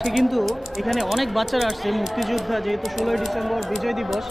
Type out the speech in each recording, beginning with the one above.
কিন্তু এখানে অনেক বাচ্চারা আসছে মুক্তিযোদ্ধা যেহেতু 16ই ডিসেম্বর বিজয় দিবস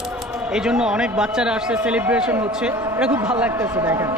এই জন্য অনেক বাচ্চারা আসছে সেলিব্রেশন হচ্ছে এটা খুব ভালো লাগতেছে দেখেন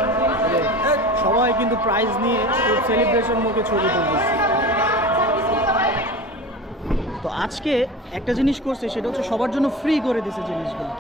সবাই কিন্তু প্রাইজ নিয়ে খুব সেলিব্রেশন মুখে ছবি তুলতেছে তো আজকে একটা জিনিস করছে সেটা হচ্ছে সবার জন্য ফ্রি করে দিয়েছে জিনিসগুলো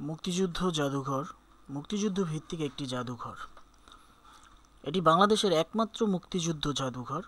মুক্তিযুদ্ধ জাদুঘর মুক্তিযুদ্ধ ভিত্তিক একটি জাদুঘর এটি বাংলাদেশের একমাত্র মুক্তিযুদ্ধ জাদুঘর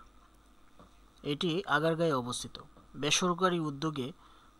এটি আগারগাঁয়ে অবস্থিত বেসরকারি উদ্যোগে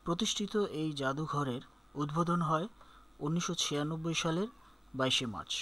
প্রতিষ্ঠিত এই জাদুঘরের উদ্বোধন হয় 1996 সালের 22 মার্চ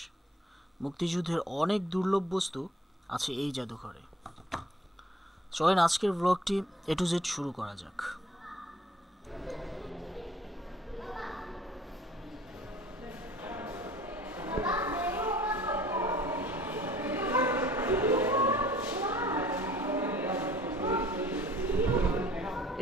মুক্তিযুদ্ধের অনেক দুর্লভ বস্তু আছে এই জাদুঘরে চলেন আজকের ব্লগটি A to Z শুরু করা যাক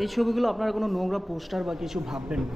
এই ছবিগুলো আপনারা কোনো নোংরা পোস্টার বা কিছু ভাববেন না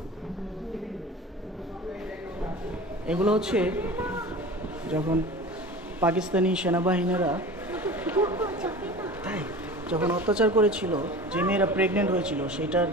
এগুলো হচ্ছে যখন পাকিস্তানি সেনাবাহিনীরা যখন অত্যাচার করেছিল যে মেয়েরা প্রেগনেন্ট হয়েছিল সেটার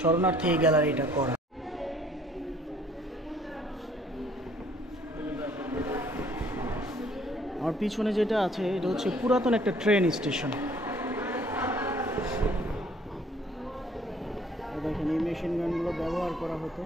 শরণার্থী এই গ্যালারিটা করা আমার পিছনে যেটা আছে এটা হচ্ছে পুরাতন একটা ট্রেন স্টেশন দেখেন এই মেশিন গানগুলো ব্যবহার করা হতো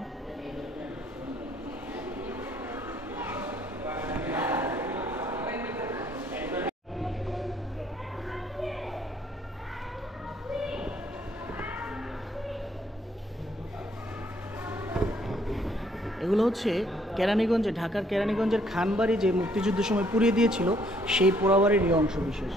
এগুলো হচ্ছে কেরানীগঞ্জে ঢাকার কেরানীগঞ্জের খানবাড়ি যে মুক্তিযুদ্ধের সময় পুড়িয়ে দিয়েছিল সেই পোড়াবাড়ির অংশ বিশেষ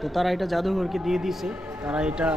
তো তারা এটা জাদুঘরকে দিয়ে দিয়েছে তারা এটা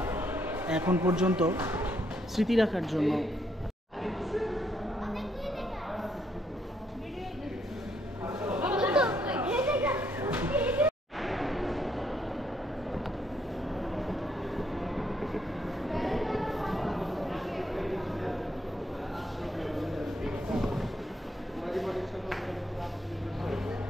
এখন পর্যন্ত স্মৃতি রাখার জন্য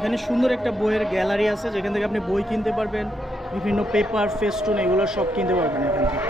এখানে সুন্দর একটা বইয়ের গ্যালারি আছে যেখান থেকে আপনি বই কিনতে পারবেন বিভিন্ন পেপার ফেস্টুন এগুলো সব কিনতে পারবেন এখান থেকে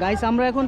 গাইস আমরা এখন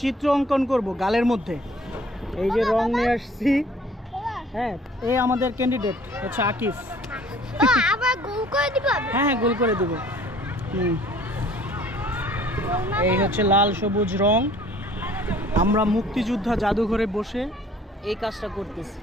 চিত্র অঙ্কন করব গালের মধ্যে এই যে রং নিয়ে আসছি হ্যাঁ এই আমাদের ক্যান্ডিডেট হচ্ছে আকিফ আবার গোল করে দিব হ্যাঁ গোল করে দেব এই হচ্ছে লাল সবুজ রং আমরা মুক্তিযোদ্ধা জাদুঘরে বসে এই কাজটা করতেছি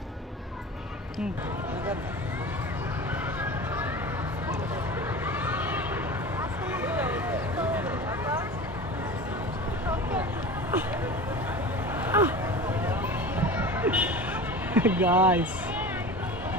গাইস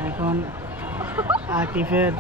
এখন আকিফের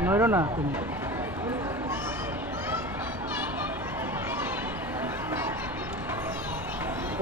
নইরো না তুমি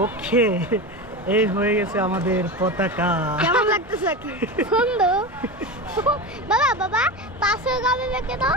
ওকে এই হয়ে গেছে আমাদের পতাকা কেমন লাগতেছে কি সুন্দর বাবা বাবা পাশের গালে লিখে দাও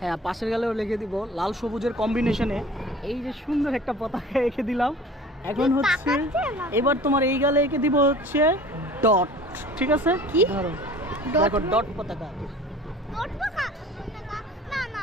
হ্যাঁ পাশের গালেও লিখে দিব লাল সবুজের কম্বিনেশনে এই যে সুন্দর একটা পতাকা এঁকে দিলাম এখন হচ্ছে এবার তোমার এই গালে এঁকে দিব হচ্ছে ডট ঠিক আছে কি ধরো দেখো ডট পতাকা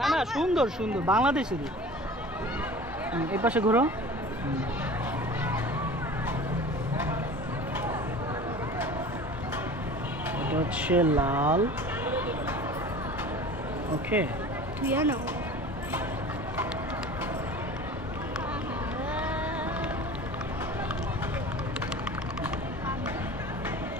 না না সুন্দর সুন্দর বাংলাদেশেরই এই পাশে ঘুরো এটা হচ্ছে লাল ওকে তুই জানো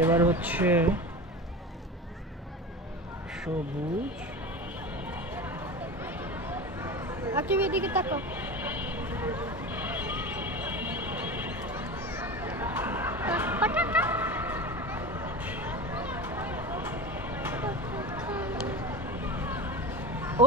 এবার হচ্ছে সবুজ, আকিব এদিকে তাকাও।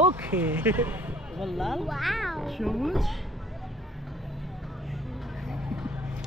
ওকে। এবার লাল, ওয়াও। সবুজ,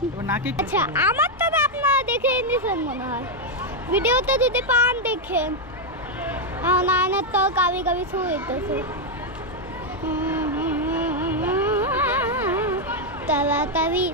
এবার নাকে কি আচ্ছা করবো? আমারটা তো আপনারা দেখে নিয়েছেন মনে হয়, ভিডিওতে যদি পান দেখেন। নায়নের তো কাবি কাবি ছুঁ হইতেছে। তাড়াতাড়ি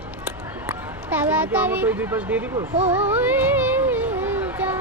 তাড়াতাড়ি আমাকে ওই দুই পাশ দিয়ে দিব? হয়ে যা,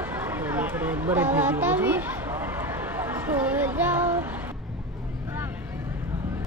একবারে দিয়ে দিব, তাড়াতাড়ি হয়ে যাও।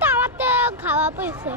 তা আমার তো খাওয়া পেয়েছে।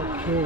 ওকে।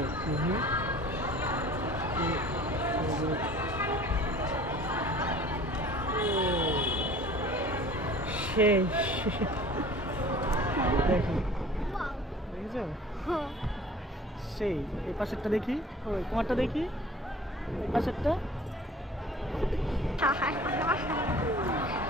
শেষ। দেখি, দেখেছো? সেই এই পাশেরটা দেখি, ওই তোমারটা দেখি, এই পাশেরটা।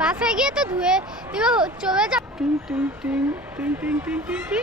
বাসায় গিয়ে তো ধুয়ে দিবে, চলে যা। টিং টিং টিং টিং টিং টিং টিং টিং।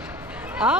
আ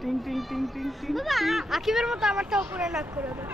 টিং টিং টিং টিং টিং। বাবা আকিবের মতো আমারটাও করে লাগ করে দাও।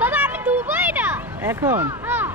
বাবা আমি ধুবো এটা এখন হ্যাঁ।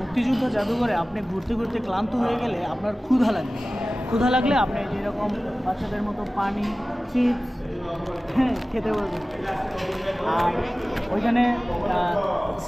মুক্তিযুদ্ধ জাদুঘরে আপনি ঘুরতে ঘুরতে ক্লান্ত হয়ে গেলে আপনার ক্ষুধা লাগবে। ক্ষুধা লাগলে আপনি যেরকম বাচ্চাদের মতো পানি, চিপস খেতে পারবেন। আর ওইখানে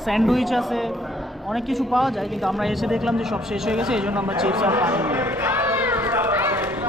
স্যান্ডউইচ আছে, অনেক কিছু পাওয়া যায়, কিন্তু আমরা এসে দেখলাম যে সব শেষ হয়ে গেছে, এই জন্য আমরা চিপস আর পানি নিই।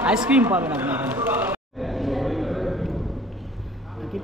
আইসক্রিম পাবেন আপনি এখানে।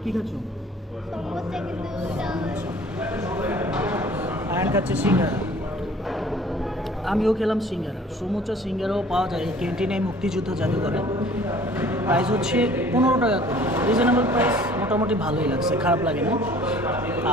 কী খাচ্ছ? সবুজটা কিন্তু এটা- আয়ন খাচ্ছে সিঙ্গারা, আমিও খেলাম সিঙ্গারা। সমুচা সিঙ্গারাও পাওয়া যায় এই ক্যান্টিনে মুক্তিযুদ্ধ জাদুঘরে। প্রাইস হচ্ছে 15 টাকা করে, রিজনেবল প্রাইস, মোটামুটি ভালোই লাগছে, খারাপ লাগে না।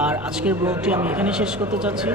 আর আজকের ব্লগটি আমি এখানে শেষ করতে চাচ্ছি।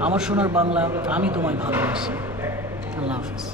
আমার সোনার বাংলা, আমি তোমায় ভালোবাসি। আল্লাহ হাফিজ।